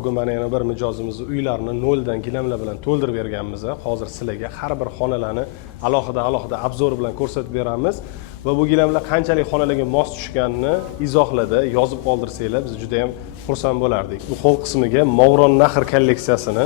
bugun mana yana bir mijozimizni uylarini noldan gilamlar bilan to'ldirib berganmiz. Hozir sizlarga har bir xonalarni alohida obzor bilan ko'rsatib beramiz va bu gilamlar qanchalik xonalarga mos tushganini izohladi, yozib qoldirsanglar biz juda ham xursand bo'lardik. Bu qo'l qismiga Mavron Nahr kolleksiyasini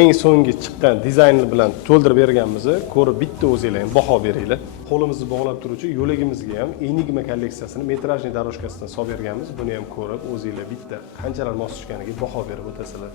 eng so'nggi chiqqan dizayn bilan to'ldirib berganmiz. Ko'rib bitta o'zinglar ham baho beringlar. Qo'limizni bog'lab turuvchi yo'lagimizga ham Enigma kolleksiyasini metrajniy doroshkasidan solib berganmiz. Buni ham ko'rib o'zinglar bitta qanchalar mos tushganiga baho berib o'tasizlar.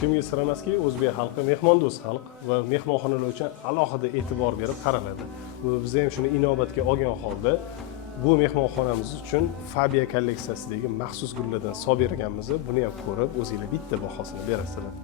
Kimga sir emaski, o'zbek xalqi mehmondo'st xalq va mehmonxonalar uchun alohida e'tibor berib qaraladi. Biz ham shuni inobatga olgan holda bu mehmonxonamiz uchun Fabia kolleksiyasidagi maxsus gullardan solib berganmiz. Buni ham ko'rib o'zinglar bitta bahosini berasizlar.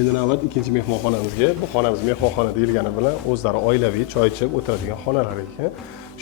Endi navbat ikkinchi mehmonxonamizga. Bu xonamiz mehmonxona deyilgani bilan o'zlari oilaviy choy ichib o'tiradigan xonalar ekan.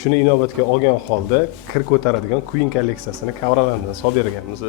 Shuni inobatga olgan holda kir ko'taradigan Queen kolleksiyasini kavralardan solib berganmiz.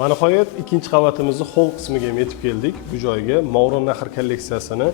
Va nihoyat ikkinchi qavatimizni hol qismiga yetib keldik. Bu joyga Mavron Nahr kolleksiyasini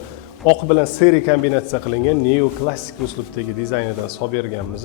oq bilan seri kombinatsiya qilingan neoklassik uslubdagi dizaynidan solib berganmiz.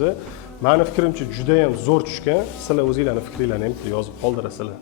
Meni fikrimcha juda ham zo'r tushgan. Sizlar o'zingizlarning fikringizni ham yozib qoldirasizlar.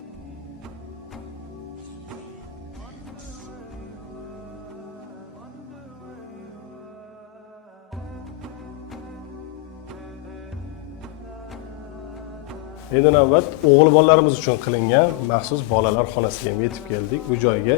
Endi navbat o'g'il bolalarimiz uchun qilingan maxsus bolalar xonasiga yetib keldik. Bu joyga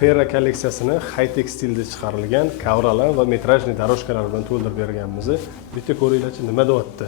Perra kolleksiyasini high-tech stilda chiqarilgan kavralar va metrajniy doroshkalar bilan to'ldirib berganmiz. Bitta ko'ringlarchi nima deyapti.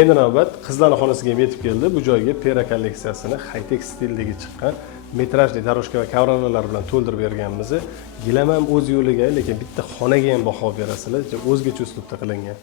Endi navbat qizlarning xonasiga yetib keldi. Bu joyga Perra kolleksiyasini high-tech stildagi chiqqan metrajli daroshka va kavralar bilan to'ldirib berganmiz. Gilam ham o'z yo'liga, lekin bitta xonaga ham baho berasizlar. O'zgacha uslubda qilingan.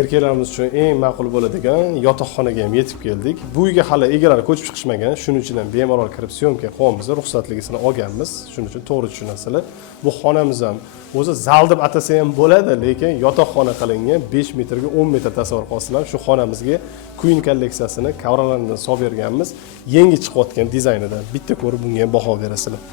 Erkaklarimiz uchun eng ma'qul bo'ladigan yotoqxonaga ham yetib keldik. Bu uyga hali egalari ko'chib chiqishmagan. Shuning uchun ham bemalol kirib syomka qilyapmiz, ruxsatligisini olganmiz. Shuning uchun to'g'ri tushunasizlar. Bu xonamiz ham o'zi zal deb atasa ham bo'ladi, lekin yotoqxona qilingan 5 metrga 10 metr tasavvur qilsizlar. Shu xonamizga Queen kolleksiyasini kavralardan solib berganmiz. Yangi chiqayotgan dizaynidan bitta ko'rib bunga ham baho berasizlar.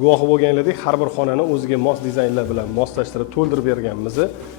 Guvohi bo'lganlaridek, har bir xonani o'ziga mos dizaynlar bilan moslashtirib to'ldirib berganmiz.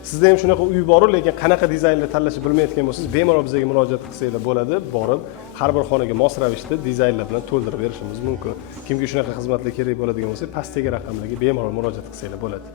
Sizda ham shunaqa uy bor, lekin qanaqa dizaynlar tanlashni bilmayotgan bo'lsangiz, bemalol bizga murojaat qilsanglar bo'ladi. Borib, har bir xonaga mos ravishda dizaynlar bilan to'ldirib berishimiz mumkin. Kimga shunaqa xizmatlar kerak bo'ladigan bo'lsa, pastdagi raqamlarga bemalol murojaat qilsanglar bo'ladi.